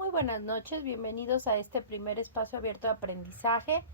Muy buenas noches, bienvenidos a este primer espacio abierto de aprendizaje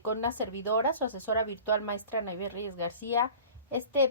con una servidora, su asesora virtual maestra Naybe Reyes García.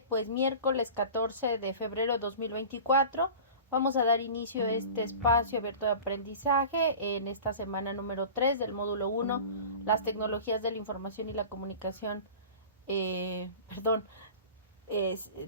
Pues miércoles 14 de febrero de 2024 vamos a dar inicio a este espacio abierto de aprendizaje en esta semana número 3 del módulo 1, las tecnologías de la información y la comunicación, perdón,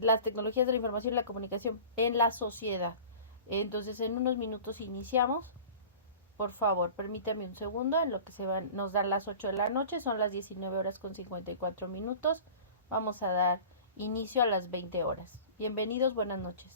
las tecnologías de la información y la comunicación en la sociedad. Entonces en unos minutos iniciamos. Por favor, permítame un segundo en lo que nos dan las 8 de la noche, son las 19 horas con 54 minutos. Vamos a dar inicio a las 20 horas. Bienvenidos, buenas noches.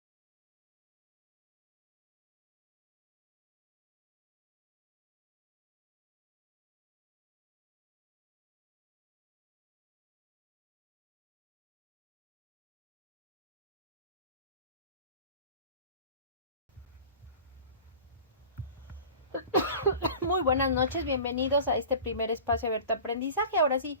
Muy buenas noches, bienvenidos a este primer espacio abierto a aprendizaje. Ahora sí,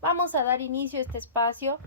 vamos a dar inicio a este espacio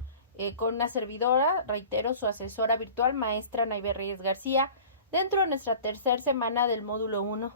con una servidora, reitero, su asesora virtual, maestra Naive Reyes García, dentro de nuestra tercera semana del módulo 1,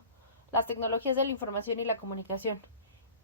las tecnologías de la información y la comunicación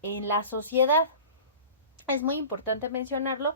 en la sociedad. Es muy importante mencionarlo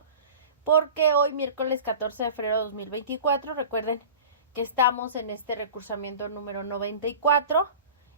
porque hoy, miércoles 14 de febrero de 2024, recuerden que estamos en este recursamiento número 94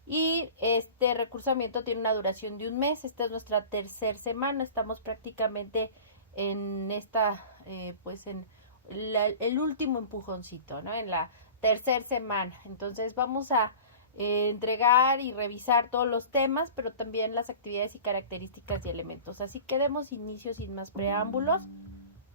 y este recursamiento tiene una duración de un mes. Esta es nuestra tercera semana, estamos prácticamente en esta, en el último empujoncito, ¿no? En la tercera semana. Entonces vamos a entregar y revisar todos los temas, pero también las actividades y características y elementos. Así que demos inicio sin más preámbulos.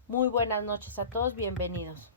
Muy buenas noches a todos, bienvenidos.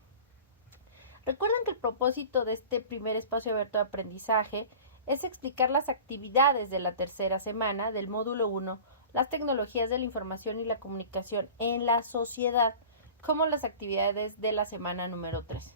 Recuerden que el propósito de este primer espacio abierto de aprendizaje es explicar las actividades de la tercera semana del módulo 1, las tecnologías de la información y la comunicación en la sociedad, como las actividades de la semana número 3,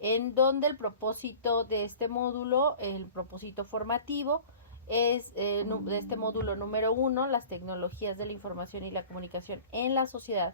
en donde el propósito de este módulo, el propósito formativo, es de este módulo número 1, las tecnologías de la información y la comunicación en la sociedad,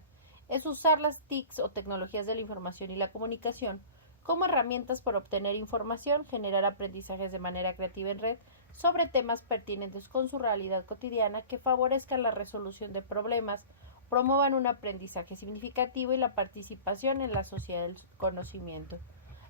es usar las TICs o tecnologías de la información y la comunicación como herramientas para obtener información, generar aprendizajes de manera creativa en red sobre temas pertinentes con su realidad cotidiana que favorezcan la resolución de problemas, promuevan un aprendizaje significativo y la participación en la sociedad del conocimiento.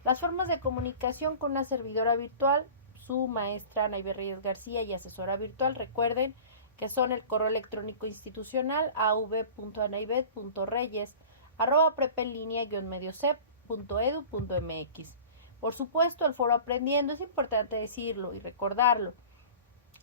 Las formas de comunicación con una servidora virtual, su maestra Naive Reyes García y asesora virtual, recuerden que son el correo electrónico institucional av.anaivet.reyes@prepenlinea-mediocep.edu.mx. Por supuesto, el foro Aprendiendo, es importante decirlo y recordarlo.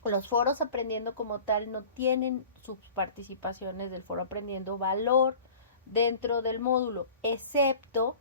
Los foros Aprendiendo como tal no tienen sus participaciones del foro Aprendiendo valor dentro del módulo, excepto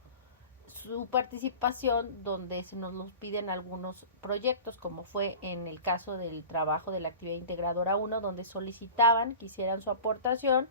su participación donde se nos los piden algunos proyectos, como fue en el caso del trabajo de la actividad integradora 1, donde solicitaban que hicieran su aportación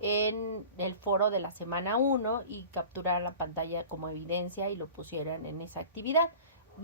en el foro de la semana 1 y capturaran la pantalla como evidencia y lo pusieran en esa actividad.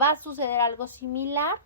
Va a suceder algo similar,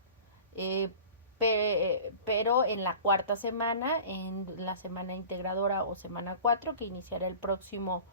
pero en la cuarta semana, en la semana integradora o semana 4, que iniciará el próximo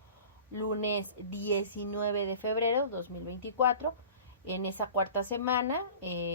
lunes 19 de febrero 2024. En esa cuarta semana,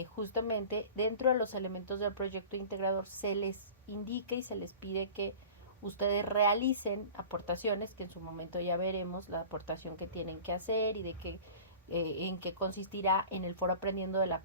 justamente dentro de los elementos del proyecto integrador se les indica y se les pide que ustedes realicen aportaciones, que en su momento ya veremos la aportación que tienen que hacer y de qué, en qué consistirá en el foro Aprendiendo de la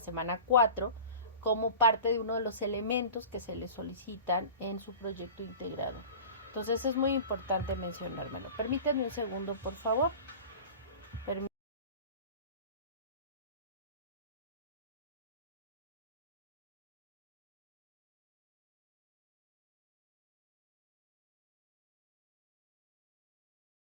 semana 4, como parte de uno de los elementos que se les solicitan en su proyecto integrador. Entonces es muy importante mencionármelo. Permítanme un segundo, por favor.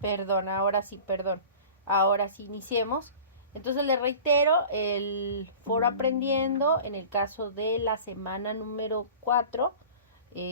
Perdón, ahora sí, perdón. Ahora sí, iniciemos. Entonces les reitero, el foro Aprendiendo, en el caso de la semana número 4,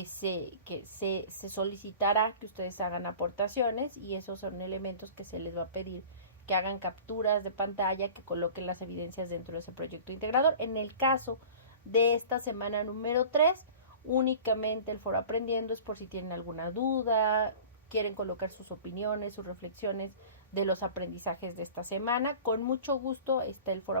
se solicitará que ustedes hagan aportaciones y esos son elementos que se les va a pedir que hagan capturas de pantalla, que coloquen las evidencias dentro de ese proyecto integrador. En el caso de esta semana número 3, únicamente el foro Aprendiendo es por si tienen alguna duda, quieren colocar sus opiniones, sus reflexiones de los aprendizajes de esta semana. Con mucho gusto está el foro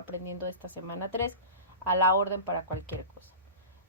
Aprendiendo de esta semana 3 a la orden para cualquier cosa.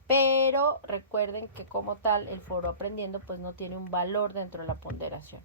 Pero recuerden que como tal el foro Aprendiendo pues no tiene un valor dentro de la ponderación.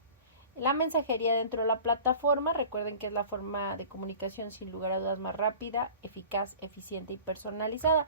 La mensajería dentro de la plataforma, recuerden que es la forma de comunicación sin lugar a dudas más rápida, eficaz, eficiente y personalizada.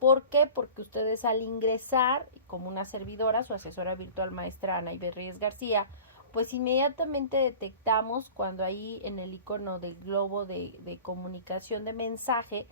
¿Por qué? Porque ustedes al ingresar como una servidora, su asesora virtual maestra Naive Reyes García, pues inmediatamente detectamos cuando ahí en el icono del globo de comunicación de mensaje,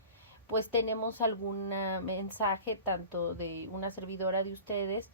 pues tenemos algún mensaje tanto de una servidora de ustedes,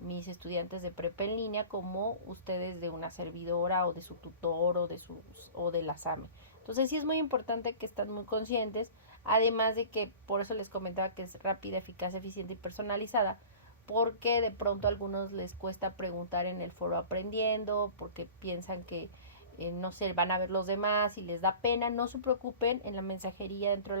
mis estudiantes de prepa en línea, como ustedes de una servidora o de su tutor o de la SAME. Entonces sí es muy importante que estén muy conscientes, además de que por eso les comentaba que es rápida, eficaz, eficiente y personalizada, porque de pronto a algunos les cuesta preguntar en el foro aprendiendo, porque piensan que no sé, van a ver los demás y les da pena. No se preocupen, en la mensajería dentro de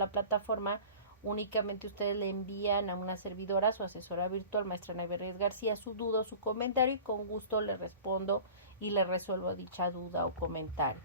la plataforma únicamente ustedes le envían a una servidora, su asesora virtual, maestra Naybe Reyes García, su duda o su comentario, y con gusto le respondo y le resuelvo dicha duda o comentario.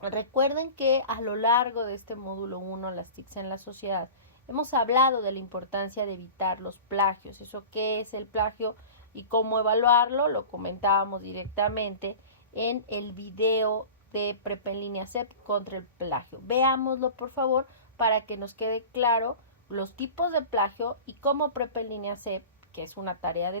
Recuerden que a lo largo de este módulo 1, las TICs en la sociedad, hemos hablado de la importancia de evitar los plagios. ¿Eso qué es el plagio y cómo evaluarlo? Lo comentábamos directamente en el video de Prepa en Línea CEP contra el plagio. Veámoslo, por favor, para que nos quede claro los tipos de plagio y cómo Prepa en Línea CEP, que es una tarea de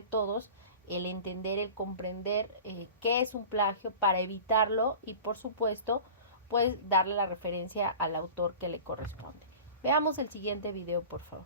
todos, el entender, el comprender qué es un plagio para evitarlo y, por supuesto, pues darle la referencia al autor que le corresponde. Veamos el siguiente video, por favor.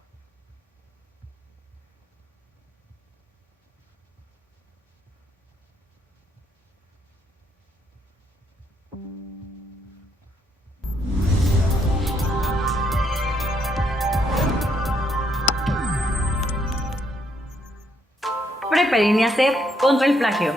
Prepa en Línea CEP contra el plagio.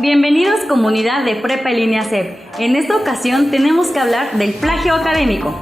Bienvenidos comunidad de Prepa en Línea CEP. En esta ocasión tenemos que hablar del plagio académico.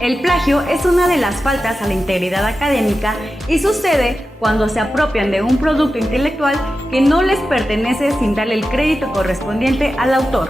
El plagio es una de las faltas a la integridad académica y sucede cuando se apropian de un producto intelectual que no les pertenece sin darle el crédito correspondiente al autor.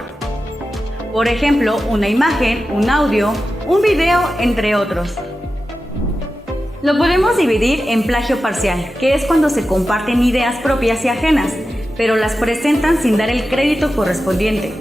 Por ejemplo, una imagen, un audio, un video, entre otros. Lo podemos dividir en plagio parcial, que es cuando se comparten ideas propias y ajenas, pero las presentan sin dar el crédito correspondiente.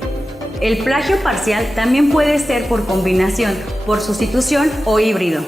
El plagio parcial también puede ser por combinación, por sustitución o híbrido.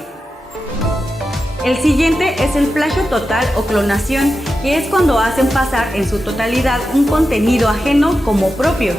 El siguiente es el plagio total o clonación, que es cuando hacen pasar en su totalidad un contenido ajeno como propio.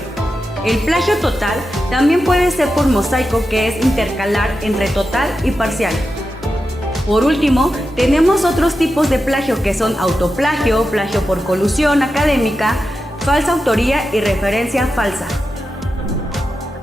El plagio total también puede ser por mosaico, que es intercalar entre total y parcial. Por último, tenemos otros tipos de plagio que son autoplagio, plagio por colusión académica, falsa autoría y referencia falsa.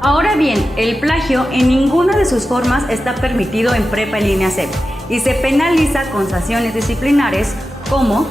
Ahora bien, el plagio en ninguna de sus formas está permitido en Prepa en Línea CEP y se penaliza con sanciones disciplinares como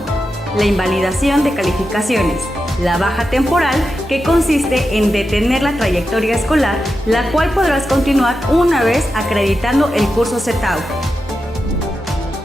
la invalidación de calificaciones, la baja temporal, que consiste en detener la trayectoria escolar, la cual podrás continuar una vez acreditando el curso CETAU.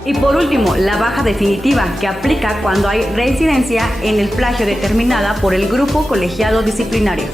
Y por último, la baja definitiva, que aplica cuando hay reincidencia en el plagio determinada por el grupo colegiado disciplinario.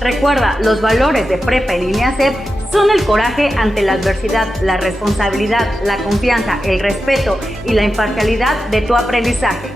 Recuerda, los valores de Prepa en Línea CEP son el coraje ante la adversidad, la responsabilidad, la confianza, el respeto y la imparcialidad de tu aprendizaje.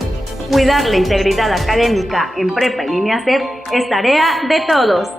Cuidar la integridad académica en Prepa en Línea CEP es tarea de todos.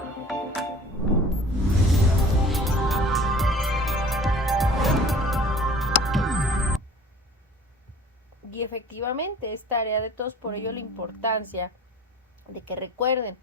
Y efectivamente es tarea de todos, por ello la importancia de que recuerden,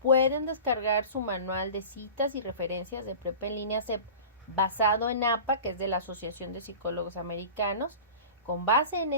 pueden descargar su manual de citas y referencias de Prepa en Línea CEP basado en APA, que es de la Asociación de Psicólogos Americanos. Con base en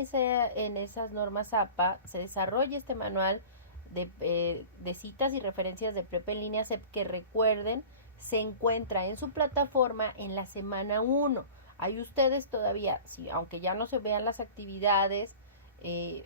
esas normas APA, se desarrolla este manual de citas y referencias de Prepa en Línea CEP, que recuerden, se encuentra en su plataforma en la semana 1. Ahí ustedes todavía, aunque ya no se vean las actividades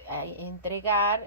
a entregar,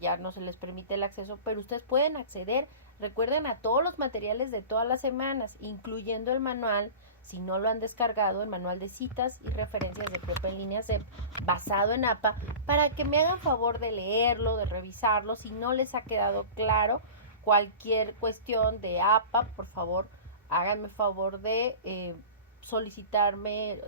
ya no se les permite el acceso, pero ustedes pueden acceder, recuerden, a todos los materiales de todas las semanas, incluyendo el manual, si no lo han descargado, el manual de citas y referencias de Prepa en Línea CEP basado en APA, para que me hagan favor de leerlo, de revisarlo. Si no les ha quedado claro cualquier cuestión de APA, por favor, háganme favor de solicitarme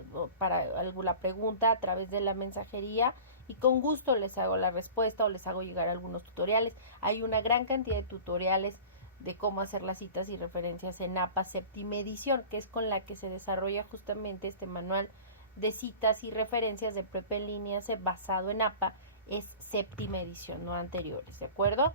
para alguna pregunta a través de la mensajería y con gusto les hago la respuesta o les hago llegar algunos tutoriales. Hay una gran cantidad de tutoriales de cómo hacer las citas y referencias en APA séptima edición, que es con la que se desarrolla justamente este manual de citas y referencias de Prepa en Línea basado en APA. Es séptima edición, no anteriores, ¿de acuerdo?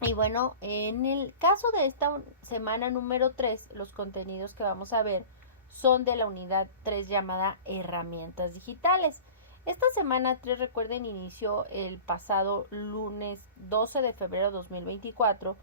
Y bueno, en el caso de esta semana número 3, los contenidos que vamos a ver son de la unidad 3 llamada herramientas digitales. Esta semana 3, recuerden, inició el pasado lunes 12 de febrero de 2024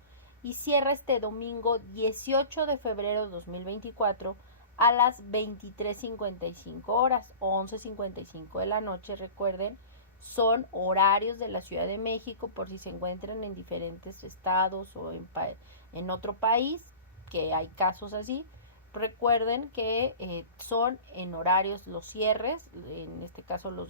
y cierra este domingo 18 de febrero de 2024 a las 23:55 horas, 11:55 de la noche. Recuerden, son horarios de la Ciudad de México, por si se encuentran en diferentes estados o en otro país, que hay casos así. Recuerden que son en horarios los cierres, en este caso los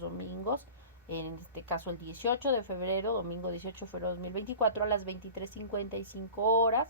domingos, en este caso el 18 de febrero, domingo 18 de febrero de 2024 a las 23:55 horas,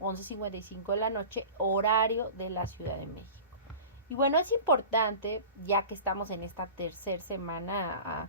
11:55 de la noche, horario de la Ciudad de México. Y bueno, es importante, ya que estamos en esta tercera semana,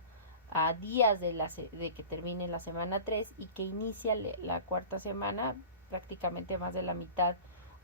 a días de que termine la semana 3 y que inicia la cuarta semana, prácticamente más de la mitad,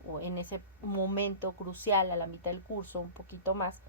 o en ese momento crucial, a la mitad del curso, un poquito más,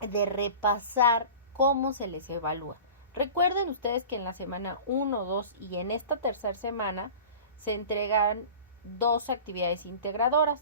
de repasar cómo se les evalúa. Recuerden ustedes que en la semana 1, 2 y en esta tercera semana se entregan 2 actividades integradoras.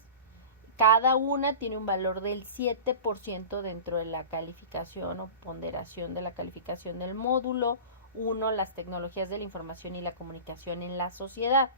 Cada una tiene un valor del 7% dentro de la calificación o ponderación de la calificación del módulo 1, las tecnologías de la información y la comunicación en la sociedad.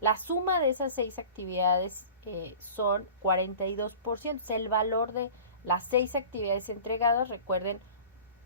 La suma de esas 6 actividades son 42%. Es el valor de las 6 actividades entregadas. Recuerden,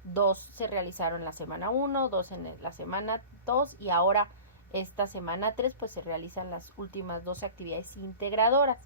2 se realizaron en la semana 1, 2 en la semana 2 y ahora esta semana 3 pues se realizan las últimas 12 actividades integradoras.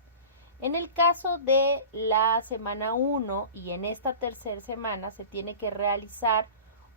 En el caso de la semana 1 y en esta tercera semana se tiene que realizar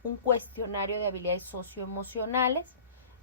un cuestionario de habilidades socioemocionales,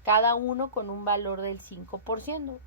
cada uno con un valor del 5%,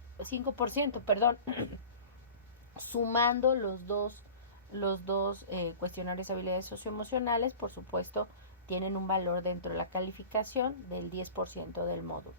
sumando los dos cuestionarios de habilidades socioemocionales, por supuesto, tienen un valor dentro de la calificación del 10% del módulo.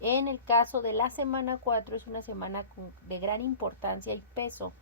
En el caso de la semana 4 es una semana de gran importancia y peso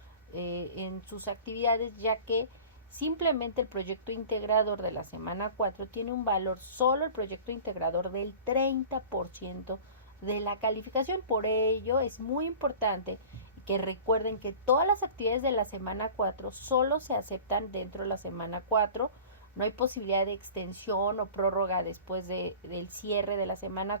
en sus actividades, ya que simplemente el proyecto integrador de la semana 4 tiene un valor, solo el proyecto integrador, del 30% de la calificación. Por ello es muy importante que recuerden que todas las actividades de la semana 4 solo se aceptan dentro de la semana 4. No hay posibilidad de extensión o prórroga después del cierre de la semana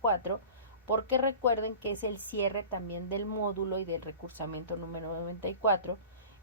4, porque recuerden que es el cierre también del módulo y del recursamiento número 94,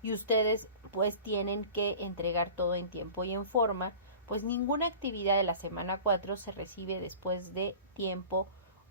y ustedes pues tienen que entregar todo en tiempo y en forma, pues ninguna actividad de la semana 4 se recibe después de tiempo,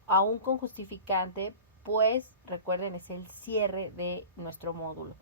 aún con justificante, pues recuerden, es el cierre de nuestro módulo.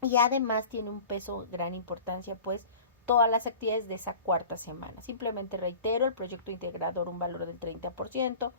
Y además tiene un peso, gran importancia, pues todas las actividades de esa cuarta semana. Simplemente reitero, el proyecto integrador un valor del 30%,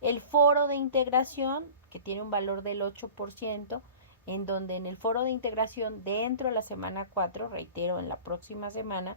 el foro de integración que tiene un valor del 8%, en donde en el foro de integración dentro de la semana 4, reitero, en la próxima semana,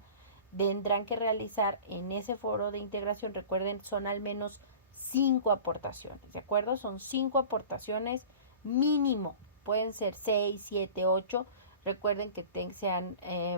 tendrán que realizar en ese foro de integración, recuerden, son al menos 5 aportaciones, ¿de acuerdo? Son 5 aportaciones mínimo, pueden ser 6, 7, 8, recuerden que sean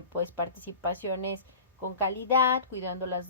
pues participaciones con calidad, cuidando las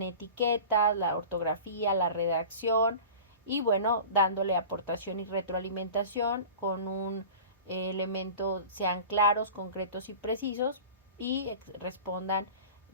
etiquetas, la ortografía, la redacción, y bueno, dándole aportación y retroalimentación con un elemento, sean claros, concretos y precisos, y respondan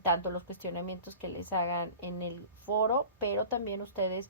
tanto los cuestionamientos que les hagan en el foro, pero también ustedes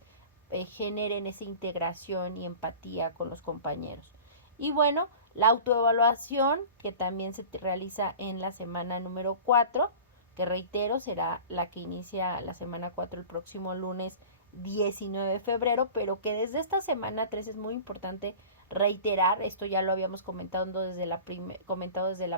generen esa integración y empatía con los compañeros. Y bueno, la autoevaluación, que también se realiza en la semana número 4, que reitero, será la que inicia la semana 4 el próximo lunes 19 de febrero, pero que desde esta semana 3 es muy importante reiterar, esto ya lo habíamos comentado desde la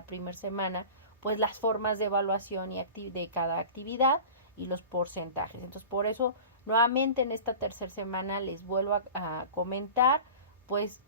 primera semana, pues las formas de evaluación de cada actividad y los porcentajes. Entonces, por eso, nuevamente en esta tercera semana les vuelvo a comentar, pues,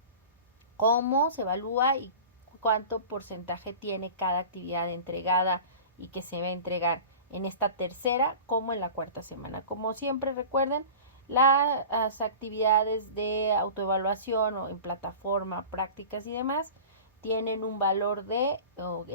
cómo se evalúa y cuánto porcentaje tiene cada actividad entregada y que se va a entregar en esta tercera como en la cuarta semana. Como siempre, recuerden, las actividades de autoevaluación o en plataforma, prácticas y demás, tienen un valor de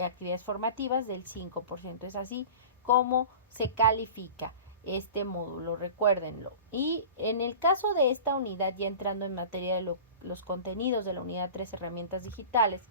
actividades formativas del 5%. Es así como se califica este módulo, recuérdenlo. Y en el caso de esta unidad, ya entrando en materia de los contenidos de la unidad 3, herramientas digitales,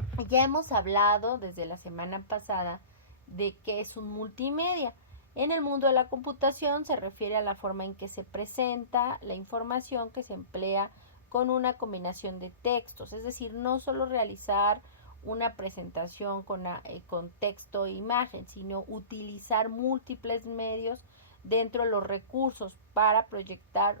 Ya hemos hablado desde la semana pasada de qué es un multimedia. En el mundo de la computación se refiere a la forma en que se presenta la información que se emplea con una combinación de textos, es decir, no solo realizar una presentación con texto e imagen, sino utilizar múltiples medios dentro de los recursos para proyectar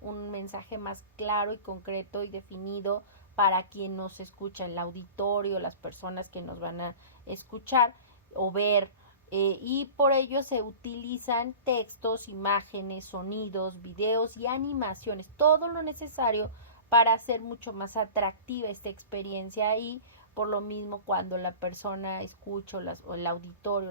un mensaje más claro y concreto y definido para quien nos escucha, el auditorio, las personas que nos van a escuchar o ver, y por ello se utilizan textos, imágenes, sonidos, videos y animaciones, todo lo necesario para hacer mucho más atractiva esta experiencia. Y por lo mismo, cuando la persona escucha o el auditorio,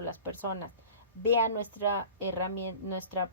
las personas vean nuestra herramienta,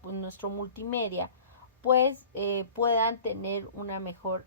nuestro multimedia, pues puedan tener una mejor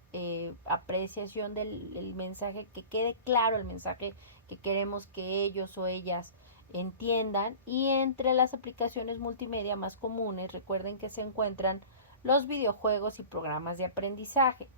apreciación del mensaje, que quede claro el mensaje que queremos que ellos o ellas entiendan. Y entre las aplicaciones multimedia más comunes, recuerden que se encuentran los videojuegos y programas de aprendizaje.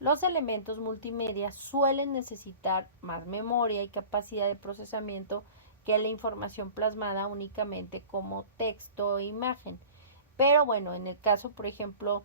Los elementos multimedia suelen necesitar más memoria y capacidad de procesamiento que la información plasmada únicamente como texto o imagen. Pero bueno, en el caso, por ejemplo,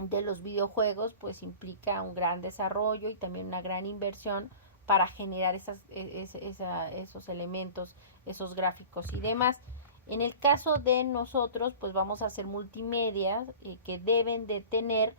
de los videojuegos, pues implica un gran desarrollo y también una gran inversión para generar esos elementos, esos gráficos y demás. En el caso de nosotros, pues vamos a hacer multimedia que deben de tener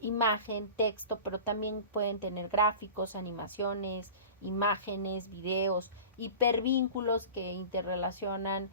imagen, texto, pero también pueden tener gráficos, animaciones, imágenes, videos, hipervínculos que interrelacionan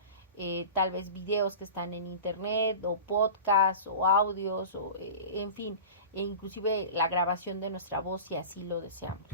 tal vez videos que están en internet o podcasts o audios o en fin, e inclusive la grabación de nuestra voz si así lo deseamos.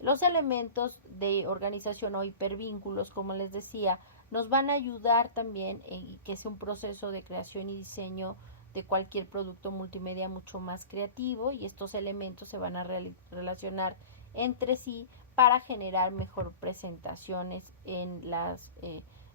Los elementos de organización o hipervínculos, como les decía, nos van a ayudar también en que sea un proceso de creación y diseño de cualquier producto multimedia mucho más creativo, y estos elementos se van a relacionar entre sí para generar mejor presentaciones en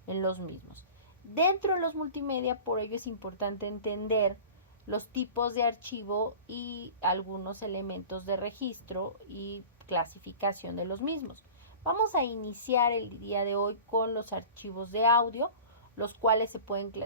los mismos. Dentro de los multimedia, por ello es importante entender los tipos de archivo y algunos elementos de registro y clasificación de los mismos. Vamos a iniciar el día de hoy con los archivos de audio, los cuales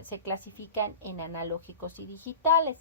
se clasifican en analógicos y digitales.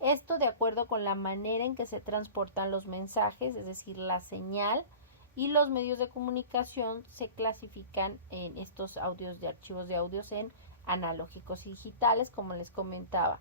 Esto de acuerdo con la manera en que se transportan los mensajes, es decir, la señal, y los medios de comunicación se clasifican en estos audios de archivos de audios en analógicos y digitales, como les comentaba.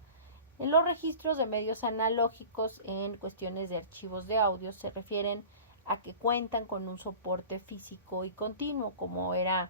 En los registros de medios analógicos en cuestiones de archivos de audio se refieren a que cuentan con un soporte físico y continuo, como era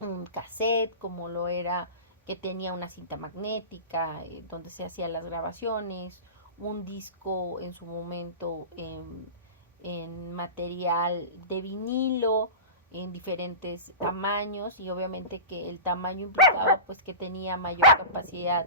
un cassette, como lo era que tenía una cinta magnética donde se hacían las grabaciones, un disco en su momento en material de vinilo en diferentes tamaños, y obviamente que el tamaño implicaba pues que tenía mayor capacidad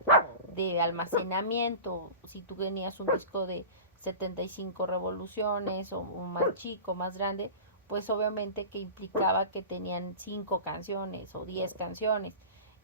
de almacenamiento. Si tú tenías un disco de 75 revoluciones o más chico, más grande, pues obviamente que implicaba que tenían 5 canciones o 10 canciones.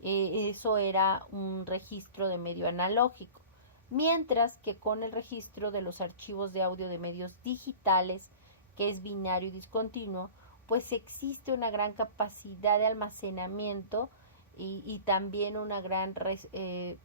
Eso era un registro de medio analógico. Mientras que con el registro de los archivos de audio de medios digitales, que es binario y discontinuo, pues existe una gran capacidad de almacenamiento y también una gran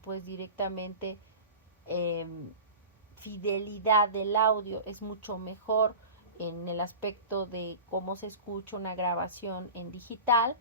pues directamente fidelidad del audio. Es mucho mejor en el aspecto de cómo se escucha una grabación en digital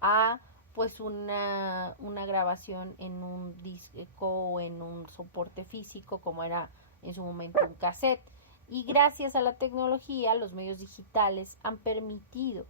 a pues una grabación en un disco o en un soporte físico como era en su momento un cassette. Y gracias a la tecnología, los medios digitales han permitido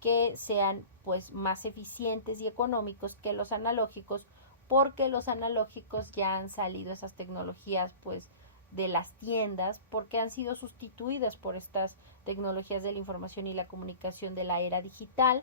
que sean pues más eficientes y económicos que los analógicos, porque los analógicos ya han salido esas tecnologías pues de las tiendas, porque han sido sustituidas por estas tecnologías de la información y la comunicación de la era digital,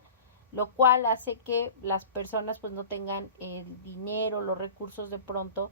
lo cual hace que las personas pues no tengan el dinero, los recursos de pronto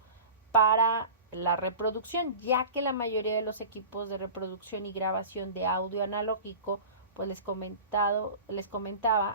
para la reproducción, ya que la mayoría de los equipos de reproducción y grabación de audio analógico, pues les comentaba,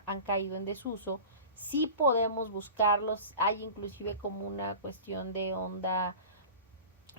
han caído en desuso. Sí podemos buscarlos, hay inclusive como una cuestión de onda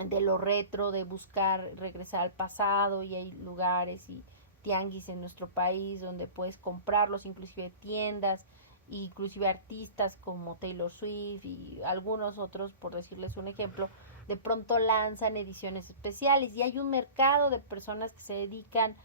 de lo retro, de buscar regresar al pasado, y hay lugares y tianguis en nuestro país donde puedes comprarlos, inclusive tiendas, inclusive artistas como Taylor Swift y algunos otros, por decirles un ejemplo, de pronto lanzan ediciones especiales y hay un mercado de personas que se dedican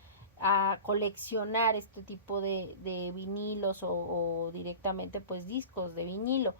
a coleccionar este tipo de vinilos o directamente pues discos de vinilo,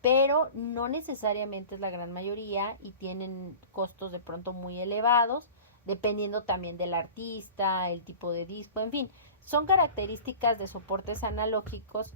pero no necesariamente es la gran mayoría y tienen costos de pronto muy elevados, dependiendo también del artista, el tipo de disco, en fin, son características de soportes analógicos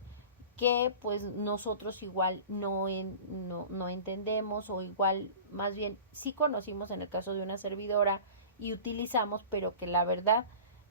que pues nosotros igual no entendemos, o igual más bien sí conocimos en el caso de una servidora y utilizamos, pero que la verdad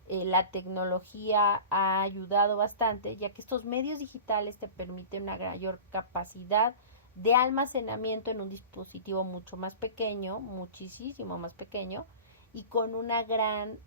la tecnología ha ayudado bastante, ya que estos medios digitales te permiten una mayor capacidad de almacenamiento en un dispositivo mucho más pequeño, muchísimo más pequeño, y con una gran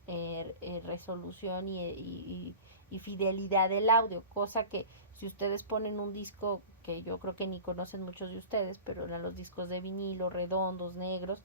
resolución y fidelidad del audio, cosa que si ustedes ponen un disco, que yo creo que ni conocen muchos de ustedes, pero eran los discos de vinilo redondos, negros,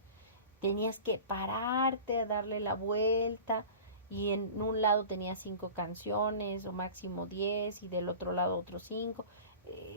tenías que pararte a darle la vuelta, y en un lado tenía 5 canciones o máximo 10 y del otro lado otros 5.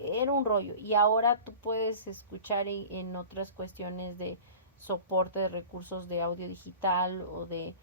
Era un rollo, y ahora tú puedes escuchar en otras cuestiones de soporte de recursos de audio digital o de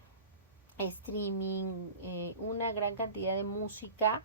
streaming, una gran cantidad de música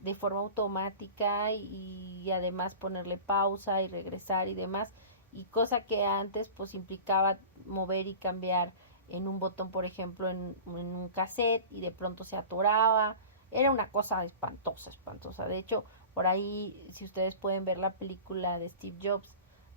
de forma automática, y además ponerle pausa y regresar y demás, y cosa que antes pues implicaba mover y cambiar en un botón, por ejemplo en un cassette, y de pronto se atoraba. Era una cosa espantosa. De hecho, por ahí, si ustedes pueden ver la película de Steve Jobs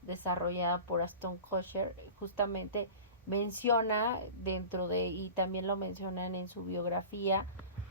desarrollada por Aston Kutcher, justamente menciona dentro de, y también lo mencionan en su biografía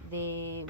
de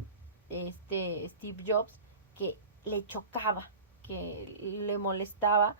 Steve Jobs, que le chocaba, que le molestaba,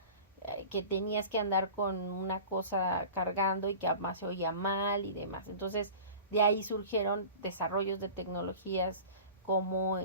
que tenías que andar con una cosa cargando y que además se oía mal y demás. Entonces de ahí surgieron desarrollos de tecnologías como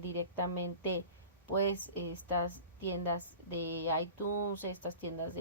directamente pues estas tiendas de iTunes, estas tiendas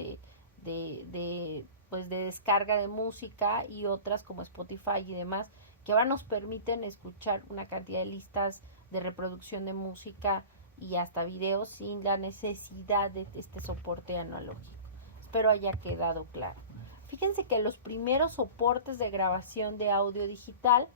pues de descarga de música, y otras como Spotify y demás, que ahora nos permiten escuchar una cantidad de listas de reproducción de música y hasta videos sin la necesidad de este soporte analógico. Espero haya quedado claro. Fíjense que los primeros soportes de grabación de audio digital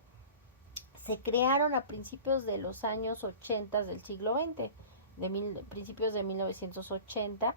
se crearon a principios de los años 80 del siglo XX, principios de 1980,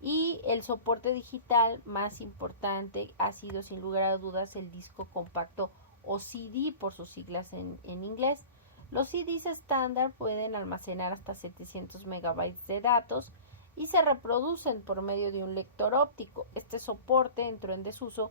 y el soporte digital más importante ha sido sin lugar a dudas el disco compacto o CD por sus siglas en inglés. Los CDs estándar pueden almacenar hasta 700 megabytes de datos y se reproducen por medio de un lector óptico. Este soporte entró en desuso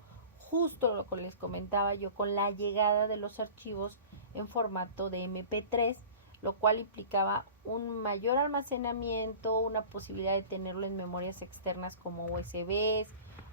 justo lo que les comentaba yo con la llegada de los archivos en formato de MP3, lo cual implicaba un mayor almacenamiento, una posibilidad de tenerlo en memorias externas como USBs,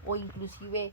o inclusive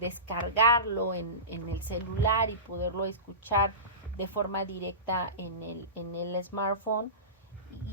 descargarlo en el celular y poderlo escuchar de forma directa en el smartphone,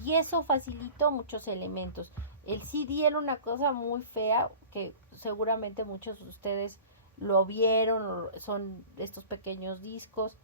y eso facilitó muchos elementos. El CD era una cosa muy fea, que seguramente muchos de ustedes lo vieron, son estos pequeños discos,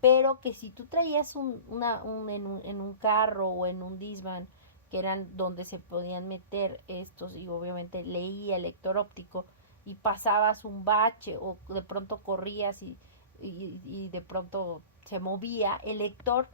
pero que si tú traías en un carro o en un Discman, que eran donde se podían meter estos, y obviamente leía el lector óptico, y pasabas un bache o de pronto corrías y de pronto se movía el lector,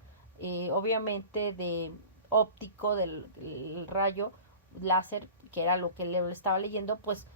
obviamente de óptico del rayo láser, que era lo que le estaba leyendo, pues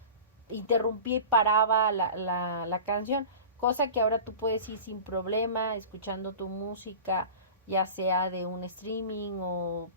interrumpía y paraba la canción, cosa que ahora tú puedes ir sin problema escuchando tu música, ya sea de un streaming o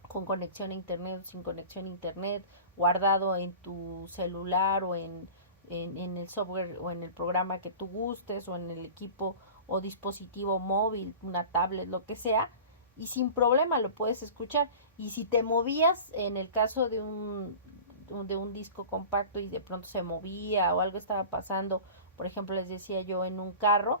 con conexión a internet o sin conexión a internet, guardado en tu celular o en el software o en el programa que tú gustes, o en el equipo o dispositivo móvil, una tablet, lo que sea, y sin problema lo puedes escuchar. Y si te movías, en el caso de un disco compacto, y de pronto se movía o algo estaba pasando, por ejemplo les decía yo en un carro,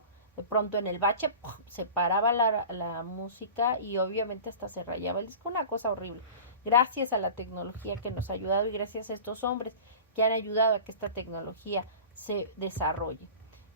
de pronto en el bache se paraba la música y obviamente hasta se rayaba el disco, una cosa horrible. Gracias a la tecnología que nos ha ayudado, y gracias a estos hombres que han ayudado a que esta tecnología se desarrolle.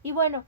Y bueno,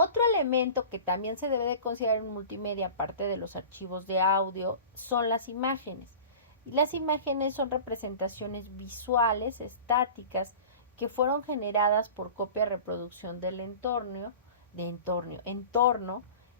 Otro elemento que también se debe de considerar en multimedia, aparte de los archivos de audio, son las imágenes. Y las imágenes son representaciones visuales, estáticas, que fueron generadas por copia-reproducción del entorno,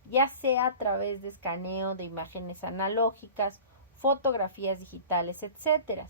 ya sea a través de escaneo de imágenes analógicas, fotografías digitales, etcétera.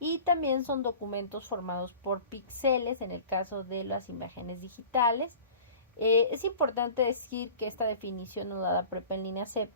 Y también son documentos formados por píxeles en el caso de las imágenes digitales. Es importante decir que esta definición no dada Prepa en línea CEP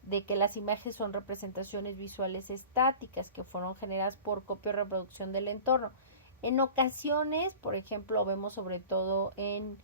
de que las imágenes son representaciones visuales estáticas que fueron generadas por copia o reproducción del entorno. En ocasiones, por ejemplo, vemos sobre todo en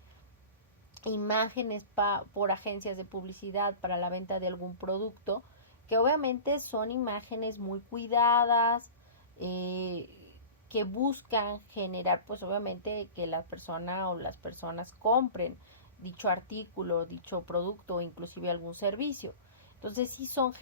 imágenes por agencias de publicidad para la venta de algún producto, que obviamente son imágenes muy cuidadas, que buscan generar, pues obviamente, que la persona o las personas compren dicho artículo, dicho producto o inclusive algún servicio. Entonces sí son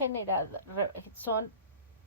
son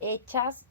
hechas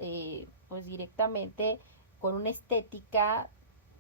pues directamente con una estética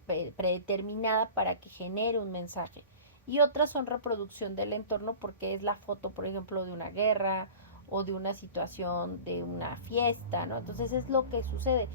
predeterminada para que genere un mensaje. Y otras son reproducción del entorno porque es la foto, por ejemplo, de una guerra o de una situación de una fiesta, ¿no? Entonces es lo que sucede.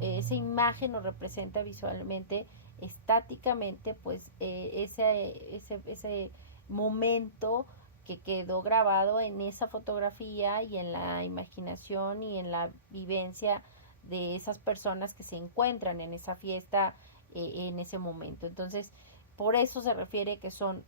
Esa imagen nos representa visualmente, estáticamente, pues ese momento que quedó grabado en esa fotografía y en la imaginación y en la vivencia de esas personas que se encuentran en esa fiesta en ese momento. Entonces, por eso se refiere que son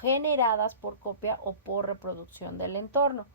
generadas por copia o por reproducción del entorno.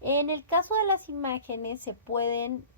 En el caso de las imágenes,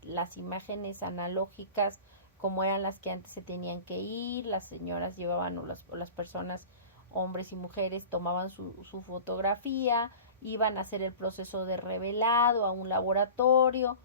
las imágenes analógicas, como eran las que antes se tenían que ir, las señoras llevaban, o las personas, hombres y mujeres, tomaban su fotografía, iban a hacer el proceso de revelado a un laboratorio.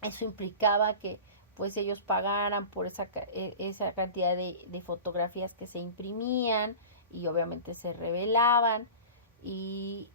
Eso implicaba que pues ellos pagaran por esa cantidad de fotografías que se imprimían y obviamente se revelaban. Y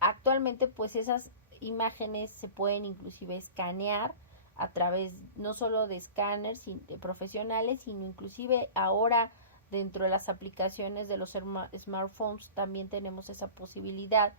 actualmente pues esas imágenes se pueden inclusive escanear a través no solo de escáneres profesionales, sino inclusive ahora dentro de las aplicaciones de los smartphones también tenemos esa posibilidad,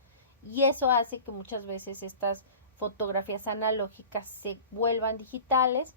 y eso hace que muchas veces estas fotografías analógicas se vuelvan digitales.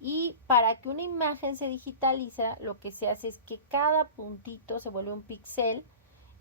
Y para que una imagen se digitaliza, lo que se hace es que cada puntito se vuelve un píxel,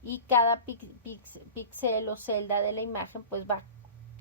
y cada píxel o celda de la imagen pues va a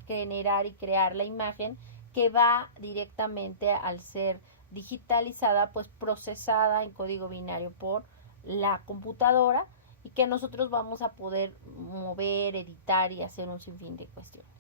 generar y crear la imagen, que va directamente, al ser digitalizada, pues procesada en código binario por la computadora, y que nosotros vamos a poder mover, editar y hacer un sinfín de cuestiones.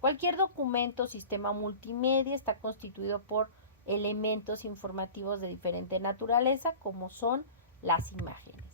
Cualquier documento o sistema multimedia está constituido por elementos informativos de diferente naturaleza, como son las imágenes.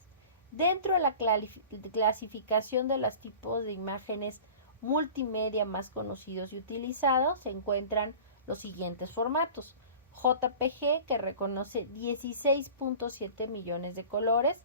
Dentro de la clasificación de los tipos de imágenes multimedia más conocidos y utilizados se encuentran los siguientes formatos: JPG, que reconoce 16.7 millones de colores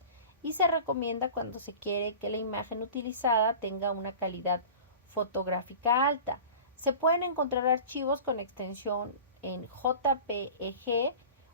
y se recomienda cuando se quiere que la imagen utilizada tenga una calidad fotográfica alta. Se pueden encontrar archivos con extensión en JPEG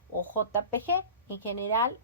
o JPG. En general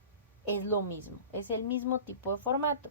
es lo mismo, es el mismo tipo de formato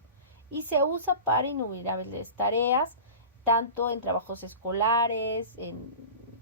y se usa para innumerables tareas, tanto en trabajos escolares, en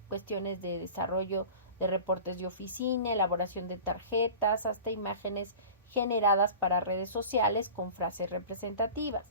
cuestiones de desarrollo de reportes de oficina, elaboración de tarjetas, hasta imágenes generadas para redes sociales con frases representativas.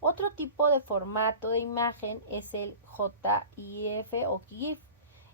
Otro tipo de formato de imagen es el GIF o GIF.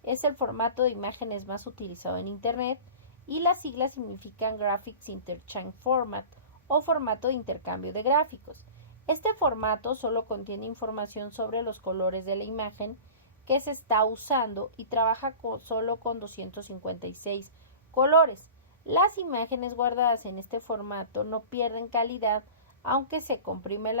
Es el formato de imágenes más utilizado en Internet, y las siglas significan Graphics Interchange Format o formato de intercambio de gráficos. Este formato solo contiene información sobre los colores de la imagen que se está usando y trabaja solo con 256 colores. Las imágenes guardadas en este formato no pierden calidad, aunque se comprime el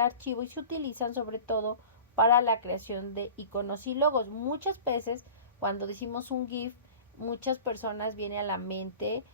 archivo, y se utilizan sobre todo para la creación de iconos y logos. Muchas veces cuando decimos un GIF, muchas personas viene a la mente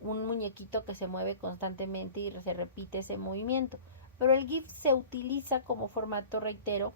un muñequito que se mueve constantemente y se repite ese movimiento. Pero el GIF se utiliza como formato, reitero,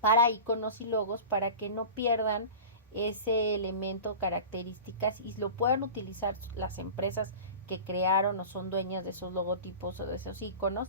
para iconos y logos, para que no pierdan ese elemento, características, y lo puedan utilizar las empresas que crearon o son dueñas de esos logotipos o de esos iconos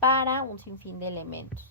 para un sinfín de elementos.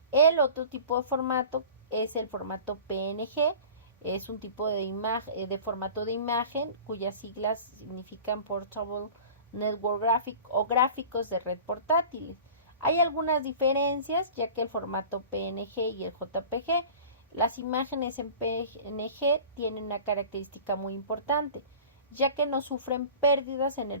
El otro tipo de formato es el formato PNG, es un tipo de formato de imagen cuyas siglas significan Portable Network Graphic o gráficos de red portátiles. Hay algunas diferencias, ya que el formato PNG y el JPG, las imágenes en PNG tienen una característica muy importante, ya que no sufren pérdidas en el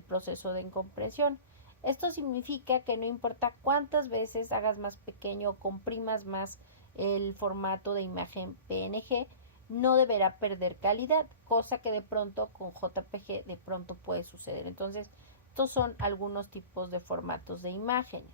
proceso de compresión. Esto significa que no importa cuántas veces hagas más pequeño o comprimas más el formato de imagen PNG, no deberá perder calidad, cosa que de pronto con JPG de pronto puede suceder. Entonces, estos son algunos tipos de formatos de imágenes.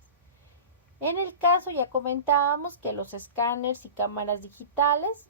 En el caso ya comentábamos que los escáneres y cámaras digitales,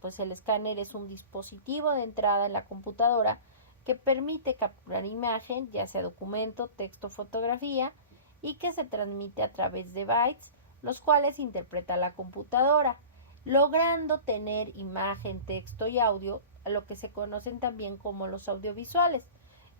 pues el escáner es un dispositivo de entrada en la computadora que permite capturar imagen, ya sea documento, texto, fotografía, y que se transmite a través de bytes, los cuales interpreta la computadora, logrando tener imagen, texto y audio, a lo que se conocen también como los audiovisuales,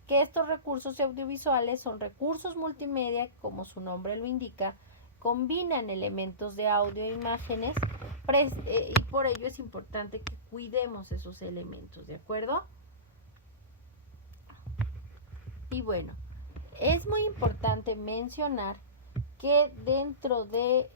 que estos recursos audiovisuales son recursos multimedia, como su nombre lo indica, combinan elementos de audio e imágenes y por ello es importante que cuidemos esos elementos, ¿de acuerdo? Y bueno, es muy importante mencionar que dentro de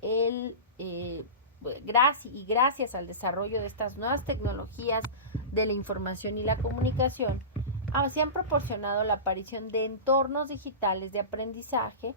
gracias al desarrollo de estas nuevas tecnologías de la información y la comunicación, se han proporcionado la aparición de entornos digitales de aprendizaje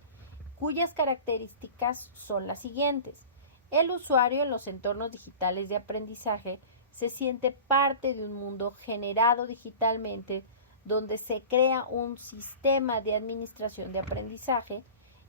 cuyas características son las siguientes. El usuario en los entornos digitales de aprendizaje se siente parte de un mundo generado digitalmente donde se crea un sistema de administración de aprendizaje.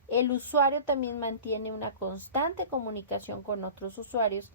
El usuario también mantiene una constante comunicación con otros usuarios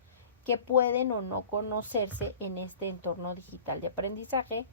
que pueden o no conocerse en este entorno digital de aprendizaje,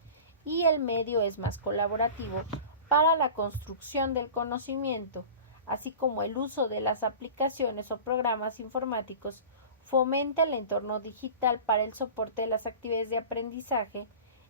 y el medio es más colaborativo para la construcción del conocimiento, así como el uso de las aplicaciones o programas informáticos fomenta el entorno digital para el soporte de las actividades de aprendizaje,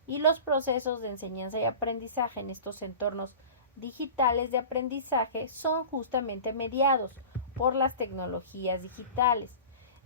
y los procesos de enseñanza y aprendizaje en estos entornos digitales de aprendizaje son justamente mediados por las tecnologías digitales.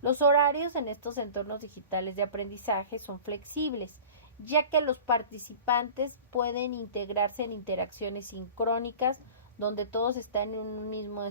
Los horarios en estos entornos digitales de aprendizaje son flexibles, ya que los participantes pueden integrarse en interacciones sincrónicas donde todos están en un mismo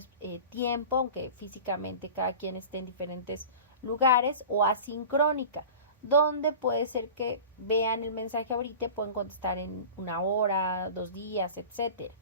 tiempo, aunque físicamente cada quien esté en diferentes lugares, o asincrónica, donde puede ser que vean el mensaje ahorita y pueden contestar en 1 hora, 2 días, etc.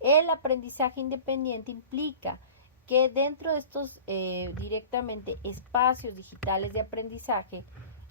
El aprendizaje independiente implica que dentro de estos directamente espacios digitales de aprendizaje,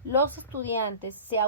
los estudiantes se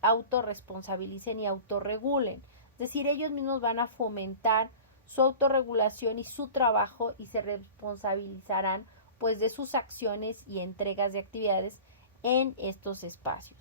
autorresponsabilicen y autorregulen. Es decir, ellos mismos van a fomentar su autorregulación y su trabajo y se responsabilizarán pues de sus acciones y entregas de actividades en estos espacios.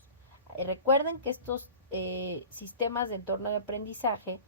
Recuerden que estos sistemas de entorno de aprendizaje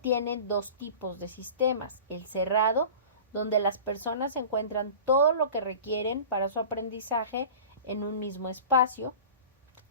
tienen 2 tipos de sistemas: el cerrado, donde las personas encuentran todo lo que requieren para su aprendizaje en un mismo espacio,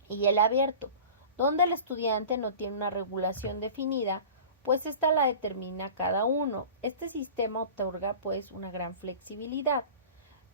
y el abierto, donde el estudiante no tiene una regulación definida, pues esta la determina cada uno. Este sistema otorga pues una gran flexibilidad.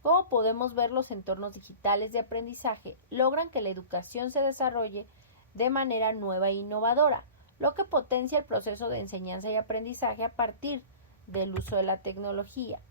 Como podemos ver, los entornos digitales de aprendizaje logran que la educación se desarrolle de manera nueva e innovadora, lo que potencia el proceso de enseñanza y aprendizaje a partir del uso de la tecnología.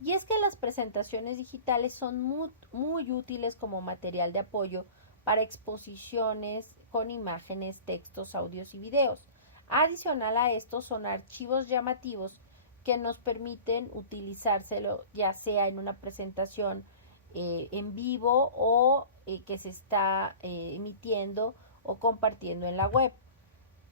Y es que las presentaciones digitales son muy útiles como material de apoyo para exposiciones con imágenes, textos, audios y videos. Adicional a esto, son archivos llamativos que nos permiten utilizárselo ya sea en una presentación en vivo o que se está emitiendo o compartiendo en la web.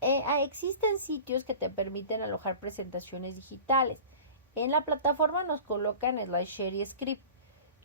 Existen sitios que te permiten alojar presentaciones digitales. En la plataforma nos colocan SlideShare y Script.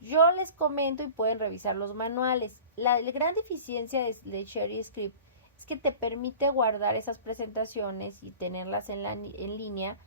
Yo les comento y pueden revisar los manuales. La gran deficiencia de SlideShare y Script es que te permite guardar esas presentaciones y tenerlas en línea,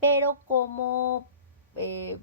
pero como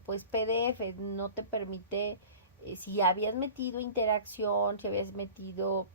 pues PDF no te permite, si habías metido interacción, si habías metido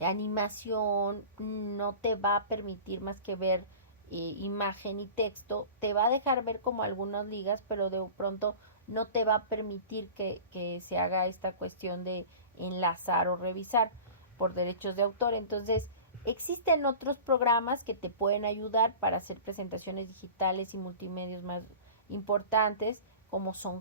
animación, no te va a permitir más que ver imagen y texto. Te va a dejar ver como algunas ligas, pero de pronto no te va a permitir que se haga esta cuestión de enlazar o revisar por derechos de autor. Entonces, existen otros programas que te pueden ayudar para hacer presentaciones digitales y multimedios más importantes, como son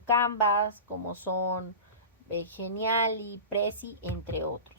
Canvas, como son Geniali, Prezi, entre otros.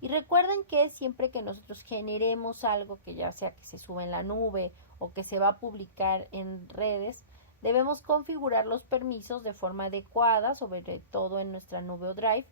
Y recuerden que siempre que nosotros generemos algo, que ya sea que se sube en la nube o que se va a publicar en redes, debemos configurar los permisos de forma adecuada, sobre todo en nuestra nube o Drive,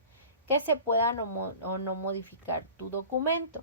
que se puedan o no modificar tu documento.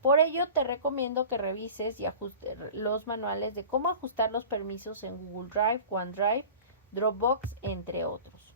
Por ello te recomiendo que revises y ajustes los manuales de cómo ajustar los permisos en Google Drive, OneDrive, Dropbox, entre otros.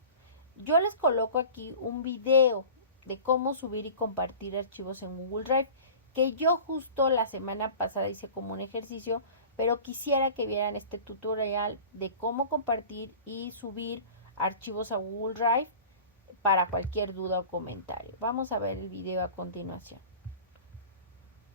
Yo les coloco aquí un video de cómo subir y compartir archivos en Google Drive, que yo justo la semana pasada hice como un ejercicio, pero quisiera que vieran este tutorial de cómo compartir y subir archivos a Google Drive para cualquier duda o comentario. Vamos a ver el video a continuación.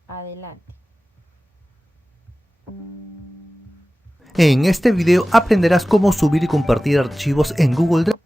Adelante. En este video aprenderás cómo subir y compartir archivos en Google Drive.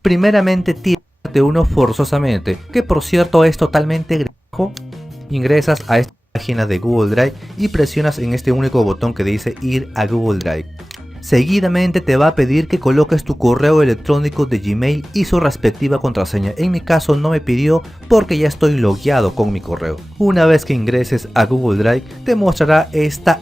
Primeramente tienes que hacerte uno forzosamente, que por cierto es totalmente gratis. Ingresas a esta página de Google Drive y presionas en este único botón que dice ir a Google Drive. Seguidamente te va a pedir que coloques tu correo electrónico de Gmail y su respectiva contraseña. En mi caso no me pidió porque ya estoy logueado con mi correo. Una vez que ingreses a Google Drive te mostrará esta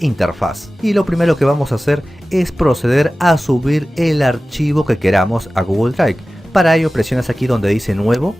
interfaz. Y lo primero que vamos a hacer es proceder a subir el archivo que queramos a Google Drive. Para ello presionas aquí donde dice nuevo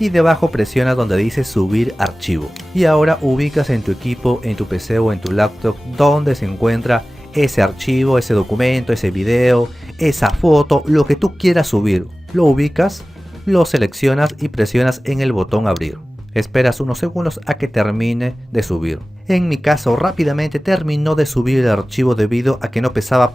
y debajo presionas donde dice subir archivo. Y ahora ubicas en tu equipo, en tu PC o en tu laptop donde se encuentra ese archivo, ese documento, ese video, esa foto, lo que tú quieras subir. Lo ubicas, lo seleccionas y presionas en el botón abrir. Esperas unos segundos a que termine de subir. En mi caso rápidamente terminó de subir el archivo debido a que no pesaba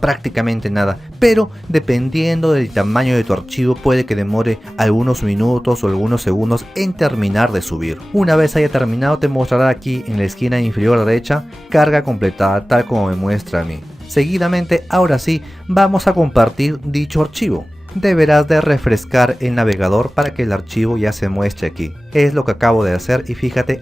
prácticamente nada, pero dependiendo del tamaño de tu archivo puede que demore algunos minutos o algunos segundos en terminar de subir. Una vez haya terminado te mostrará aquí en la esquina inferior derecha carga completada, tal como me muestra a mí. Seguidamente, ahora sí, vamos a compartir dicho archivo. Deberás de refrescar el navegador para que el archivo ya se muestre aquí. Es lo que acabo de hacer y fíjate,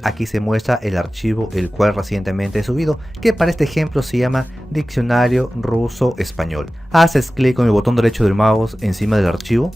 aquí se muestra el archivo el cual recientemente he subido, que para este ejemplo se llama Diccionario Ruso-Español. Haces clic con el botón derecho del mouse encima del archivo,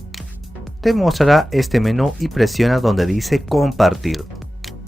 te mostrará este menú y presionas donde dice compartir.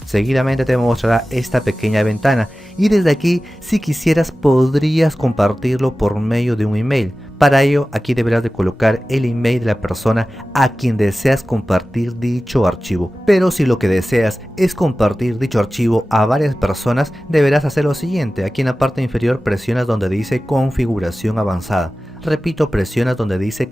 Seguidamente te mostrará esta pequeña ventana y desde aquí, si quisieras, podrías compartirlo por medio de un email. Para ello, aquí deberás de colocar el email de la persona a quien deseas compartir dicho archivo. Pero si lo que deseas es compartir dicho archivo a varias personas, deberás hacer lo siguiente. Aquí en la parte inferior presionas donde dice configuración avanzada. Repito, presionas donde dice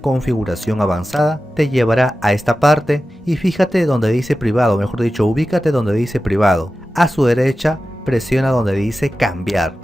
configuración avanzada, te llevará a esta parte y fíjate donde dice privado, mejor dicho, ubícate donde dice privado. A su derecha, presiona donde dice cambiar.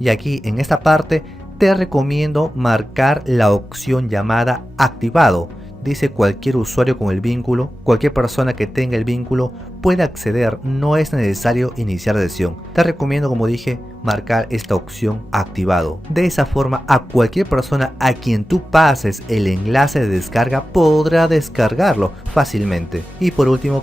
Y aquí en esta parte te recomiendo marcar la opción llamada activado. Dice cualquier usuario con el vínculo, cualquier persona que tenga el vínculo puede acceder, no es necesario iniciar sesión. Te recomiendo, como dije, marcar esta opción activado. De esa forma, a cualquier persona a quien tú pases el enlace de descarga podrá descargarlo fácilmente. Y por último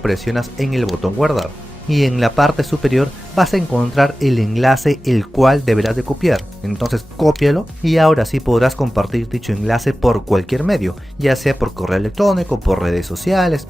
presionas en el botón guardar. Y en la parte superior vas a encontrar el enlace el cual deberás de copiar. Entonces cópialo y ahora sí podrás compartir dicho enlace por cualquier medio, ya sea por correo electrónico, por redes sociales.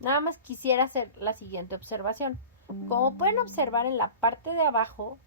Nada más quisiera hacer la siguiente observación. Como pueden observar, en la parte de abajo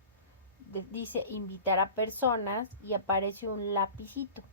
dice invitar a personas y aparece un lapicito.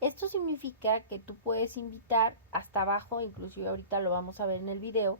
Esto significa que tú puedes invitar hasta abajo, inclusive ahorita lo vamos a ver en el video.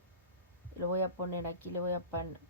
Lo voy a poner aquí, le voy a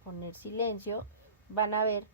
poner silencio. Van a ver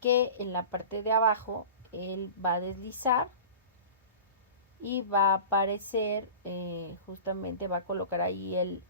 que en la parte de abajo él va a deslizar y va a aparecer, justamente va a colocar ahí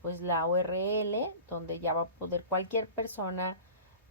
pues la URL donde ya va a poder cualquier persona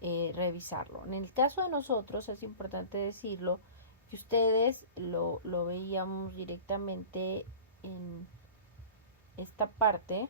revisarlo. En el caso de nosotros es importante decirlo, que ustedes lo veíamos directamente en esta parte.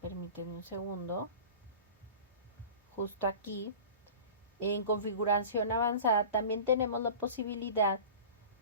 Permítanme un segundo. Justo aquí en configuración avanzada también tenemos la posibilidad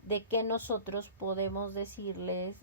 de que nosotros podemos decirles,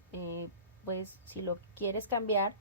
pues si lo quieres cambiar,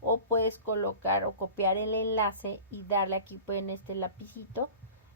o puedes colocar o copiar el enlace y darle aquí pues, en este lapicito.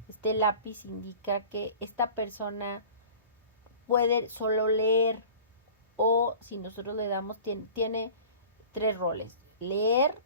Este lápiz indica que esta persona puede solo leer, o si nosotros le damos, tiene 3 roles: leer,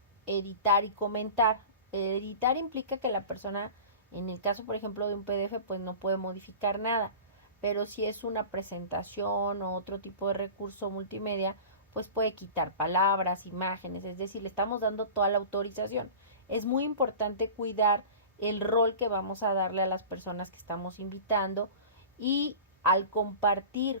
editar y comentar. Editar implica que la persona, en el caso por ejemplo de un PDF, pues no puede modificar nada, pero si es una presentación o otro tipo de recurso multimedia, pues puede quitar palabras, imágenes, es decir, le estamos dando toda la autorización. Es muy importante cuidar el rol que vamos a darle a las personas que estamos invitando, y al compartir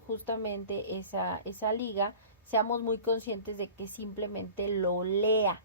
justamente esa liga, seamos muy conscientes de que simplemente lo lea,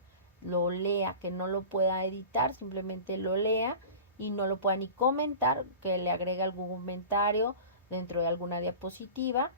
que no lo pueda editar, simplemente lo lea y no lo pueda ni comentar, que le agregue algún comentario dentro de alguna diapositiva,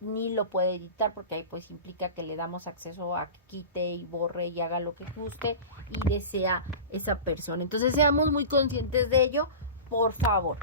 ni lo puede editar, porque ahí pues implica que le damos acceso a que quite y borre y haga lo que guste y desea esa persona. Entonces seamos muy conscientes de ello, por favor.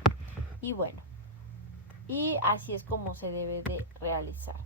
Y bueno, y así es como se debe de realizar.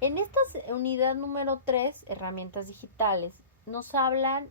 En esta unidad número 3, herramientas digitales, nos hablan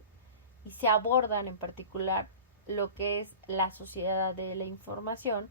y se abordan en particular lo que es la sociedad de la información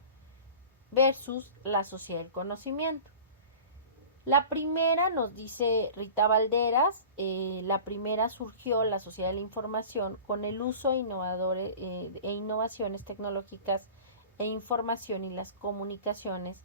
versus la sociedad del conocimiento. La primera, nos dice Rita Valderas, la primera surgió, la sociedad de la información, con el uso e innovaciones tecnológicas e información y las comunicaciones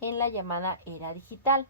en la llamada era digital.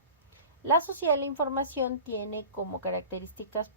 La sociedad de la información tiene como características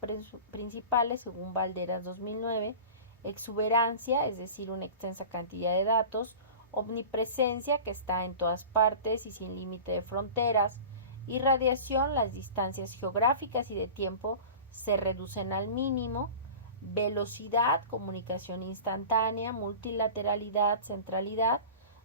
principales, según Valderas 2009, exuberancia, es decir, una extensa cantidad de datos; omnipresencia, que está en todas partes y sin límite de fronteras; irradiación, las distancias geográficas y de tiempo se reducen al mínimo; velocidad, comunicación instantánea; multilateralidad, centralidad,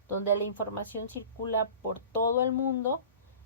donde la información circula por todo el mundo;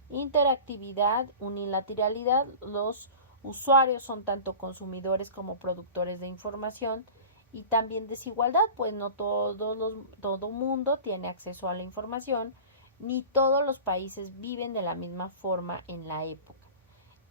interactividad, unilateralidad, los usuarios son tanto consumidores como productores de información; y también desigualdad, pues no todo mundo tiene acceso a la información, ni todos los países viven de la misma forma en la época.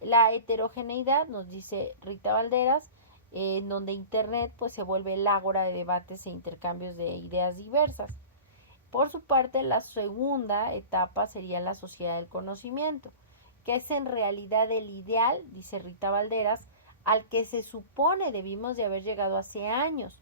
La heterogeneidad, nos dice Rita Valderas, en donde Internet pues se vuelve el ágora de debates e intercambios de ideas diversas. Por su parte, la segunda etapa sería la sociedad del conocimiento, que es en realidad el ideal, dice Rita Valderas, al que se supone debimos de haber llegado hace años,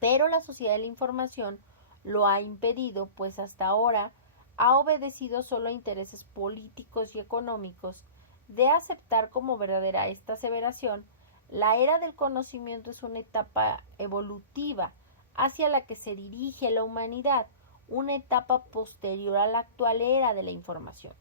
pero la sociedad de la información lo ha impedido, pues hasta ahora ha obedecido solo a intereses políticos y económicos. De aceptar como verdadera esta aseveración, la era del conocimiento es una etapa evolutiva hacia la que se dirige la humanidad, una etapa posterior a la actual era de la información,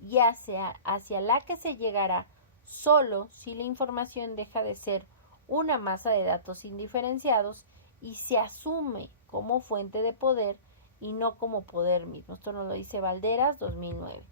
y hacia la que se llegará solo si la información deja de ser una masa de datos indiferenciados y se asume como fuente de poder y no como poder mismo. Esto nos lo dice Valderas 2009.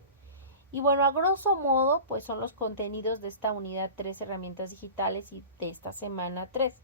Y bueno, a grosso modo, pues son los contenidos de esta unidad 3, herramientas digitales, y de esta semana 3.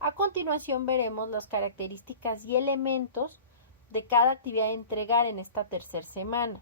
A continuación veremos las características y elementos de cada actividad a entregar en esta tercera semana.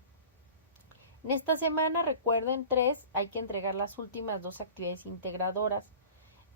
En esta semana, recuerden 3, hay que entregar las últimas 2 actividades integradoras,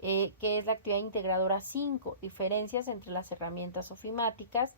que es la actividad integradora 5, diferencias entre las herramientas ofimáticas;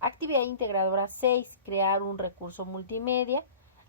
actividad integradora 6, crear un recurso multimedia;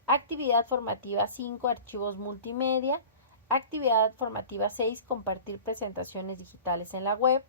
actividad formativa 5, archivos multimedia; actividad formativa 6, compartir presentaciones digitales en la web;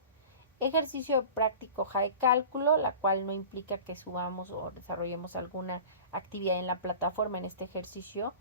ejercicio práctico hoja de cálculo, la cual no implica que subamos o desarrollemos alguna actividad en la plataforma en este ejercicio,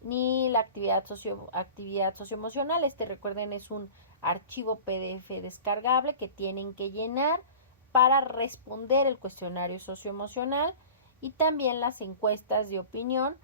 ni la actividad socioemocional. Recuerden, es un archivo PDF descargable que tienen que llenar para responder el cuestionario socioemocional, y también las encuestas de opinión.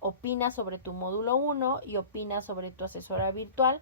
Opina sobre tu módulo 1 y opina sobre tu asesora virtual.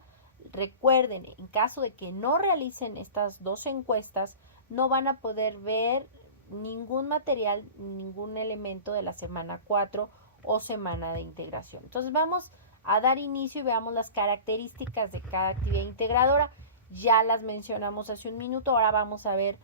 Recuerden, en caso de que no realicen estas 2 encuestas, no van a poder ver ningún material, ningún elemento de la semana 4 o semana de integración. Entonces vamos a dar inicio y veamos las características de cada actividad integradora. Ya las mencionamos hace un minuto, ahora vamos a ver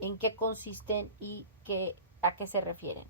en qué consisten y a qué se refieren.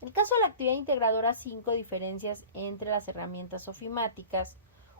En el caso de la actividad integradora 5, diferencias entre las herramientas ofimáticas,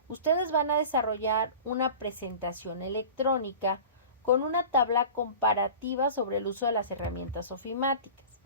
ustedes van a desarrollar una presentación electrónica con una tabla comparativa sobre el uso de las herramientas ofimáticas.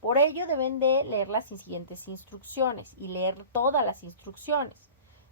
Por ello deben de leer las siguientes instrucciones y leer todas las instrucciones.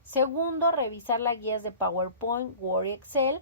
Segundo, revisar las guías de PowerPoint, Word y Excel,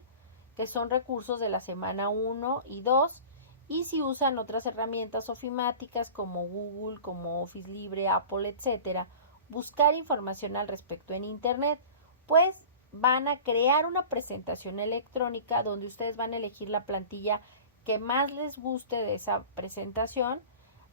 que son recursos de la semana 1 y 2, y si usan otras herramientas ofimáticas como Google, como Office Libre, Apple, etc., buscar información al respecto en Internet, pues van a crear una presentación electrónica donde ustedes van a elegir la plantilla que más les guste de esa presentación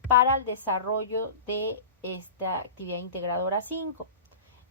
para el desarrollo de esta actividad integradora 5,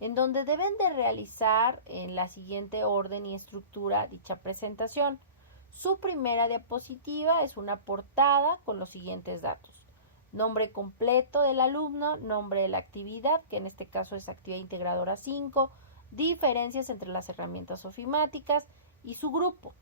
en donde deben de realizar en la siguiente orden y estructura dicha presentación. Su primera diapositiva es una portada con los siguientes datos: nombre completo del alumno, nombre de la actividad, que en este caso es actividad integradora 5, diferencias entre las herramientas ofimáticas y su grupo.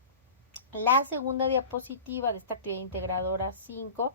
La segunda diapositiva de esta actividad integradora 5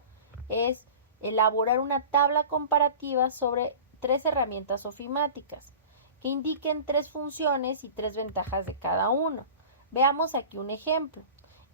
es elaborar una tabla comparativa sobre 3 herramientas ofimáticas que indiquen 3 funciones y 3 ventajas de cada uno. Veamos aquí un ejemplo.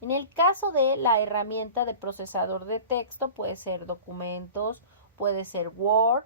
En el caso de la herramienta de procesador de texto, puede ser documentos, puede ser Word,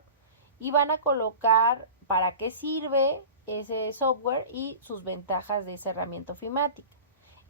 y van a colocar para qué sirve ese software y sus ventajas de esa herramienta ofimática.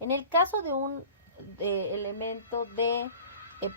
En el caso de un elemento de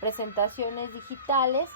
presentaciones digitales,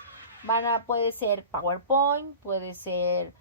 puede ser PowerPoint, puede ser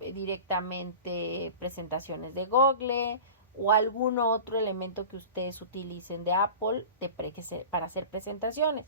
directamente presentaciones de Google o algún otro elemento que ustedes utilicen de Apple para hacer presentaciones.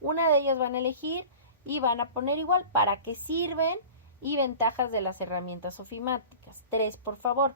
Una de ellas van a elegir y van a poner igual para qué sirven y ventajas de las herramientas ofimáticas. 3, por favor.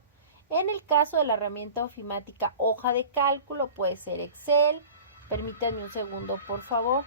En el caso de la herramienta ofimática hoja de cálculo, puede ser Excel. Permítanme un segundo, por favor.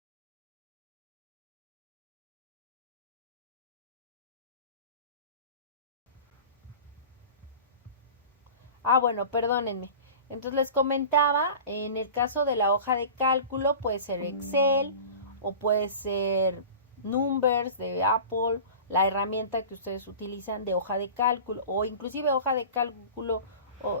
Bueno, perdónenme. Entonces les comentaba, en el caso de la hoja de cálculo puede ser Excel o puede ser Numbers de Apple, la herramienta que ustedes utilizan de hoja de cálculo, o inclusive hoja de cálculo o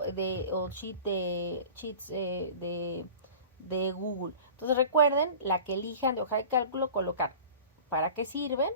sheets de Google. Entonces recuerden, la que elijan de hoja de cálculo, colocar para qué sirven,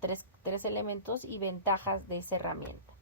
tres elementos y ventajas de esa herramienta.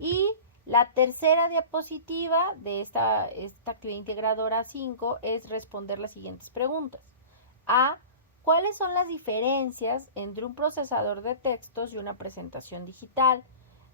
Y la tercera diapositiva de esta actividad integradora 5 es responder las siguientes preguntas. A. ¿Cuáles son las diferencias entre un procesador de textos y una presentación digital?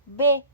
B.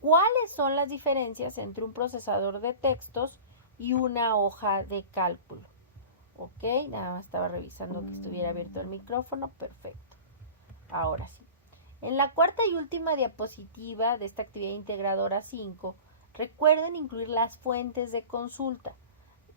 ¿Cuáles son las diferencias entre un procesador de textos y una hoja de cálculo? Ok, nada más estaba revisando que estuviera abierto el micrófono. Perfecto. Ahora sí. En la cuarta y última diapositiva de esta actividad integradora 5, recuerden incluir las fuentes de consulta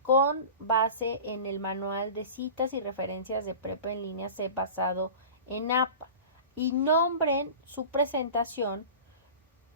con base en el manual de citas y referencias de Prepa en línea C basado en APA y nombren su presentación,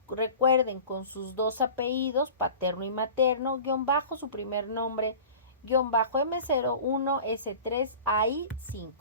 recuerden, con sus 2 apellidos, paterno y materno, guión bajo su primer nombre, guión bajo M01, S3, AI5.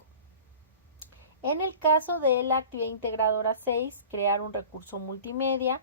En el caso de la actividad integradora 6, crear un recurso multimedia,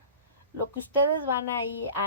lo que ustedes van a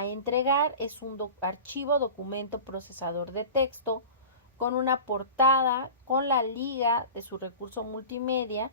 entregar es un archivo documento procesador de texto con una portada, con la liga de su recurso multimedia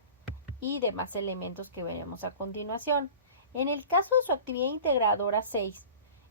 y demás elementos que veremos a continuación. En el caso de su actividad integradora 6,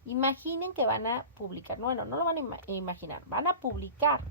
imaginen que van a publicar, bueno, no lo van a imaginar, van a publicar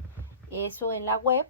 eso en la web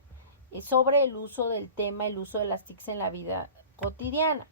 sobre el uso del tema, el uso de las TICs en la vida cotidiana.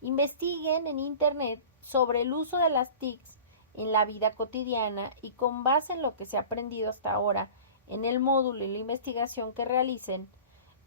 Investiguen en internet sobre el uso de las TICs en la vida cotidiana y con base en lo que se ha aprendido hasta ahora en el módulo y la investigación que realicen,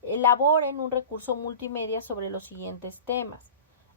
elaboren un recurso multimedia sobre los siguientes temas.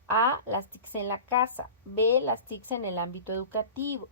A. Las TICs en la casa. B. Las TICs en el ámbito educativo.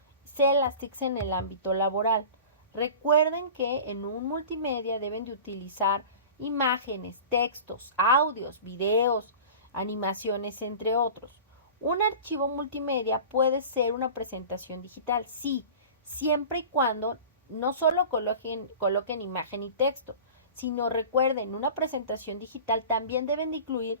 C. Las TICs en el ámbito laboral. Recuerden que en un multimedia deben de utilizar imágenes, textos, audios, videos, animaciones, entre otros. Un archivo multimedia puede ser una presentación digital, sí, siempre y cuando no solo coloquen imagen y texto, sino recuerden, una presentación digital también deben de incluir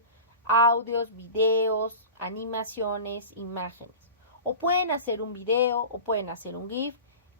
audios, videos, animaciones, imágenes. O pueden hacer un video, o pueden hacer un GIF,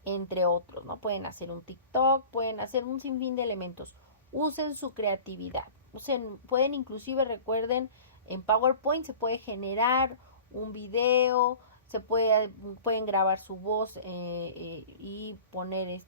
entre otros, ¿no? Pueden hacer un TikTok, pueden hacer un sinfín de elementos. Usen su creatividad. Pueden inclusive, recuerden, en PowerPoint se puede generar un video, pueden grabar su voz y poner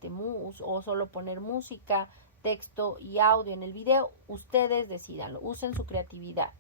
o solo poner música, texto y audio en el video. Ustedes decidanlo, usen su creatividad,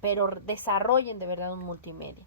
pero desarrollen de verdad un multimedia.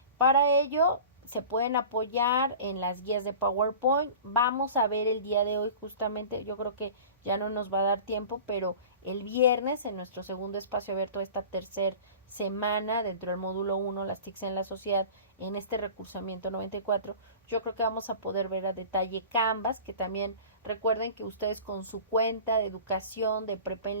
Para ello se pueden apoyar en las guías de PowerPoint. Vamos a ver el día de hoy justamente, yo creo que ya no nos va a dar tiempo, pero el viernes en nuestro segundo espacio abierto, esta tercera semana dentro del módulo 1, las TICs en la sociedad, en este recursamiento 94, yo creo que vamos a poder ver a detalle Canvas, que también recuerden que ustedes con su cuenta de educación de Prepa en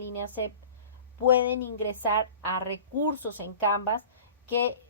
Línea CEP pueden ingresar a recursos en Canvas que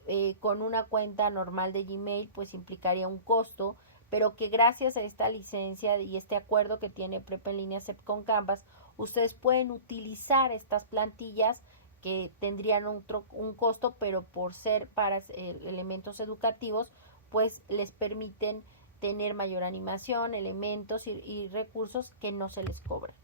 con una cuenta normal de Gmail pues implicaría un costo, pero que gracias a esta licencia y este acuerdo que tiene Prepa en Línea CEP con Canvas, ustedes pueden utilizar estas plantillas que tendrían un costo, pero por ser para elementos educativos, pues les permiten tener mayor animación, elementos y recursos que no se les cobran.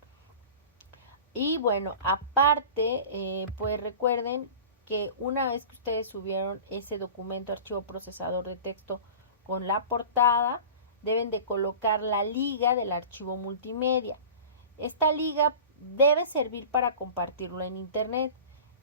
Y bueno, aparte, pues recuerden que una vez que ustedes subieron ese documento archivo procesador de texto con la portada, deben de colocar la liga del archivo multimedia. Esta liga debe servir para compartirlo en internet,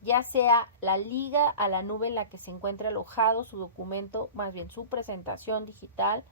ya sea la liga a la nube en la que se encuentra alojado su documento, más bien su presentación digital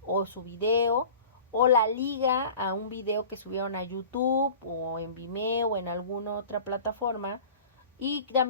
o su video, o la liga a un video que subieron a YouTube o en Vimeo o en alguna otra plataforma,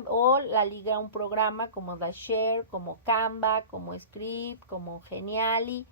o la liga a un programa como DashShare, como Canva, como Script, como Geniali,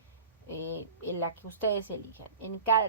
en la que ustedes elijan.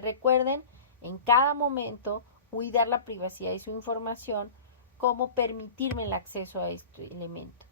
Recuerden, en cada momento, cuidar la privacidad y su información, como permitirme el acceso a este elemento.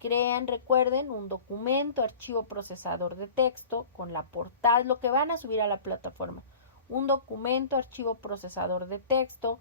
Recuerden, un documento, archivo procesador de texto con la portada, lo que van a subir a la plataforma. Un documento, archivo procesador de texto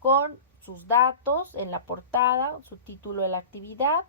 con sus datos en la portada, su título de la actividad,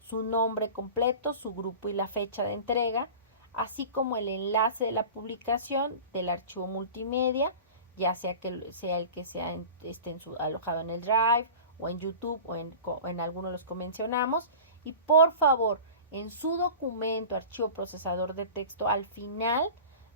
su nombre completo, su grupo y la fecha de entrega, así como el enlace de la publicación del archivo multimedia, ya sea que sea el que esté alojado en el Drive o en YouTube o en alguno de los que mencionamos. Y por favor, en su documento, archivo procesador de texto, al final,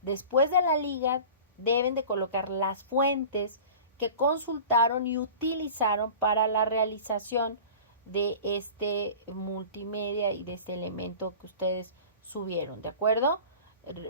después de la liga, deben de colocar las fuentes que consultaron y utilizaron para la realización de este multimedia y de este elemento que ustedes subieron, ¿de acuerdo?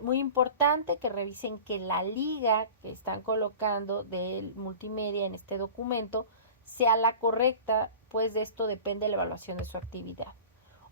Muy importante que revisen que la liga que están colocando del multimedia en este documento sea la correcta, pues de esto depende la evaluación de su actividad.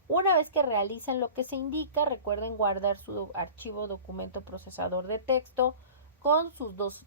Una vez que realicen lo que se indica, recuerden guardar su archivo documento procesador de texto con sus dos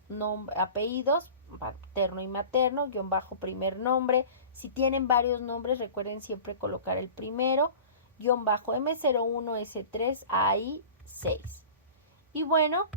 apellidos, paterno y materno, guión bajo primer nombre. Si tienen varios nombres, recuerden siempre colocar el primero, guión bajo M01, S3, AI6. Y bueno,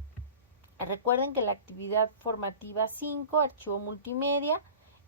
recuerden que la actividad formativa 5, archivo multimedia,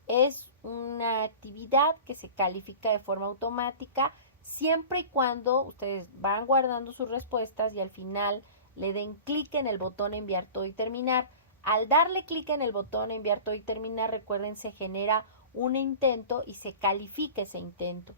es una actividad que se califica de forma automática siempre y cuando ustedes van guardando sus respuestas y al final le den clic en el botón enviar todo y terminar. Al darle clic en el botón enviar todo y terminar, recuerden, se genera un intento y se califica ese intento.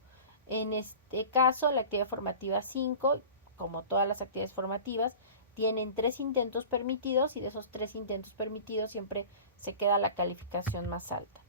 En este caso, la actividad formativa 5, como todas las actividades formativas, tienen 3 intentos permitidos y de esos 3 intentos permitidos siempre se queda la calificación más alta.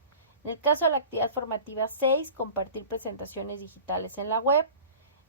En el caso de la actividad formativa 6, compartir presentaciones digitales en la web.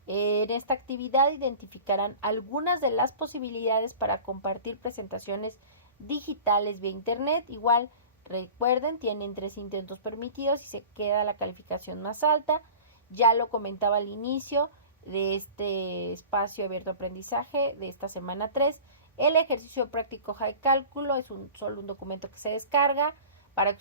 En esta actividad identificarán algunas de las posibilidades para compartir presentaciones digitales vía internet. Igual, recuerden, tienen 3 intentos permitidos y se queda la calificación más alta. Ya lo comentaba al inicio de este espacio abierto a aprendizaje de esta semana 3. El ejercicio práctico High Cálculo es solo un documento que se descarga para que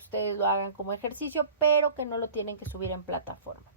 ustedes lo hagan como ejercicio, pero que no lo tienen que subir en plataforma.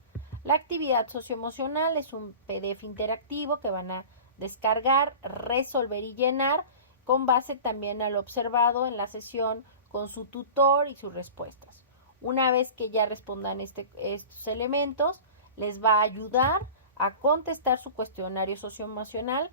La actividad socioemocional es un PDF interactivo que van a descargar, resolver y llenar con base también a lo observado en la sesión con su tutor y sus respuestas. Una vez que ya respondan estos elementos, les va a ayudar a contestar su cuestionario socioemocional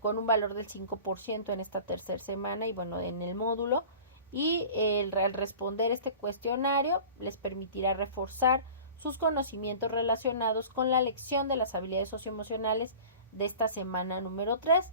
con un valor del 5% en esta tercera semana y bueno, en el módulo. Y al responder este cuestionario les permitirá reforzar sus conocimientos relacionados con la lección de las habilidades socioemocionales de esta semana número 3.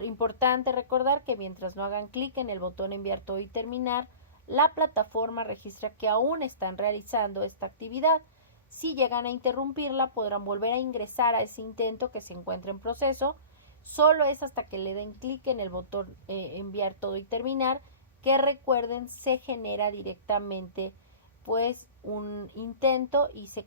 Importante recordar que mientras no hagan clic en el botón enviar todo y terminar, la plataforma registra que aún están realizando esta actividad. Si llegan a interrumpirla, podrán volver a ingresar a ese intento que se encuentra en proceso. Solo es hasta que le den clic en el botón enviar todo y terminar, que recuerden se genera directamente pues un intento y se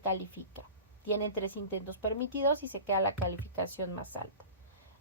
califica. Tienen 3 intentos permitidos y se queda la calificación más alta.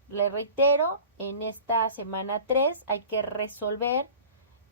Le reitero, en esta semana 3 hay que resolver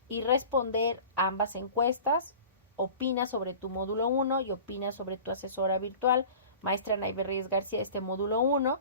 y responder ambas encuestas. Opina sobre tu módulo 1 y opina sobre tu asesora virtual, maestra Naive Reyes García, este módulo 1,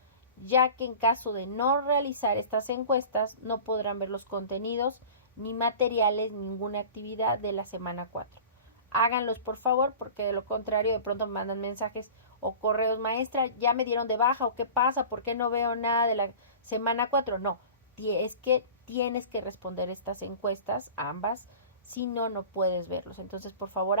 ya que en caso de no realizar estas encuestas no podrán ver los contenidos ni materiales, ninguna actividad de la semana 4. Háganlos por favor, porque de lo contrario de pronto me mandan mensajes o correos, maestra, ya me dieron de baja o qué pasa, ¿por qué no veo nada de la semana 4? No, es que tienes que responder estas encuestas, ambas, si no, no puedes verlos. Entonces, por favor,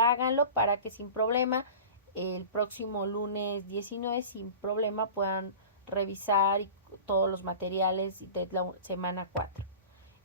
háganlo para que sin problema, el próximo lunes 19, sin problema, puedan revisar todos los materiales de la semana 4.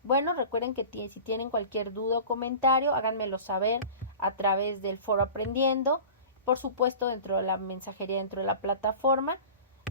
Bueno, recuerden que si tienen cualquier duda o comentario, háganmelo saber a través del foro Aprendiendo, por supuesto dentro de la mensajería, dentro de la plataforma.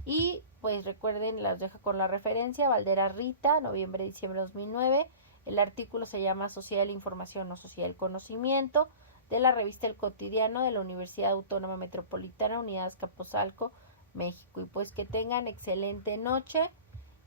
Y pues recuerden, las dejo con la referencia, Valderas Rita, noviembre-diciembre de 2009. El artículo se llama Sociedad de la Información o Sociedad del Conocimiento, de la revista El Cotidiano de la Universidad Autónoma Metropolitana, Unidad Azcapotzalco, México. Y pues que tengan excelente noche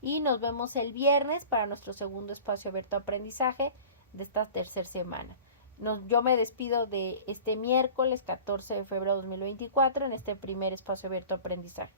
y nos vemos el viernes para nuestro segundo espacio abierto a aprendizaje de esta tercera semana. Yo me despido de este miércoles 14 de febrero de 2024 en este primer espacio abierto a aprendizaje.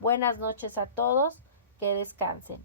Buenas noches a todos, que descansen.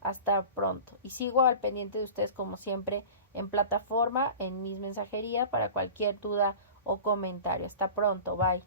Hasta pronto. Y sigo al pendiente de ustedes como siempre en plataforma, en mis mensajerías para cualquier duda o comentario. Hasta pronto, bye.